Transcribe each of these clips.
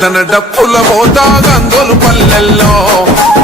ధన డప్పుల మోతా గంగోలు పల్లెల్లో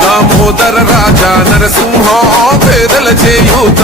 దామోదర రాజా నరసింహ పేదల చేయూత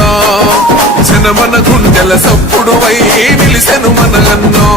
జనమన గుండెల సప్పుడు వై నిలిసెను మన అన్నో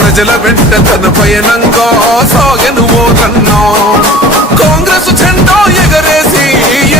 ప్రజల వెంట తన పయనంగా సాగెను ఓరన్నో కాంగ్రెస్ జెండా ఎగరేసి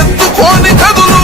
ఎత్తుకోని కదులు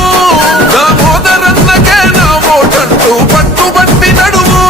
దామోదరన్నకే నా ఓటంటూ పట్టుబట్టి నడుము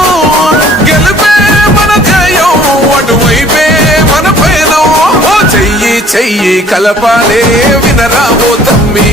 గెలిపే మన ధ్యేయం అటువైపే మన పయనం ఓ చెయ్యి చెయ్యి కలపాలే వినరా ఓ తమ్మి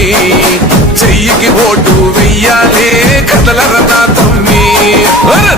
చెయ్యికి ఓటు వెయ్యాలే కదలరనా తమ్మి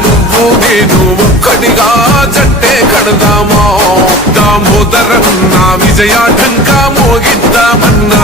నువ్వు నేను ఒక్కడిగా జట్టే కడదామో దామోదరన్న విజయాఢంకా మోగిద్దామన్నా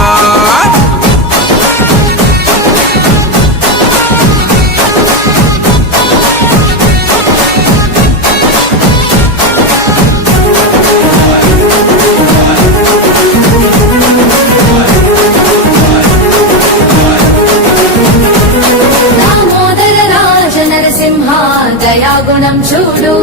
దయాగుణం చూడు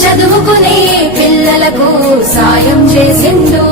చదువుకునే పిల్లలకు సాయం చేసిండు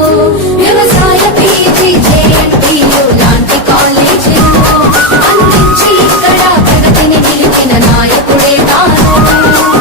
వ్యవసాయ పీజీ జేఎన్టీయు లాంటి కాలేజీలు అందించి ఇక్కడ ప్రగతిని నిలిపిన నాయకుడే తాను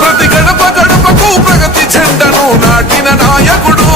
ప్రతి గడప గడపకు ప్రగతి చెందను నాటిన నాయకుడు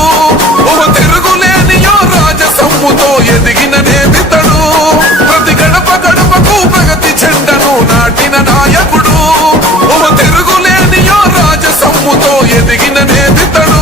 ఓ తిరుగులేని రాజసమ్ముతో ఎదిగిన నేతడు ప్రతి గడప గడపకు ప్రగతి చెందను నాటిన నాయకుడు తిరుగులేని రాజసమ్ముతో ఎదిగిన నేతడు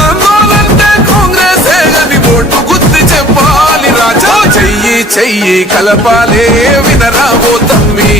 ఆందోళంటే కాంగ్రెస్ అని ఓటు గుర్తి చెప్పాలి రాజా చెయ్యి చెయ్యి కలపాలే వినరా ఓ తమ్మి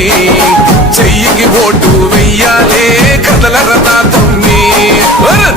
చెయ్యికి ఓటు వెయ్యాలే కదలరనా తమ్మి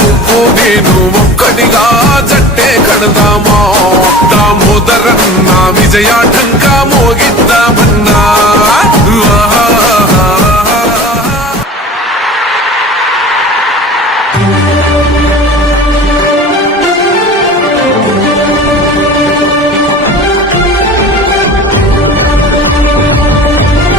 నువ్వు నేను ఒక్కడిగా జట్టే కడదామో దామోదరన్న విజయా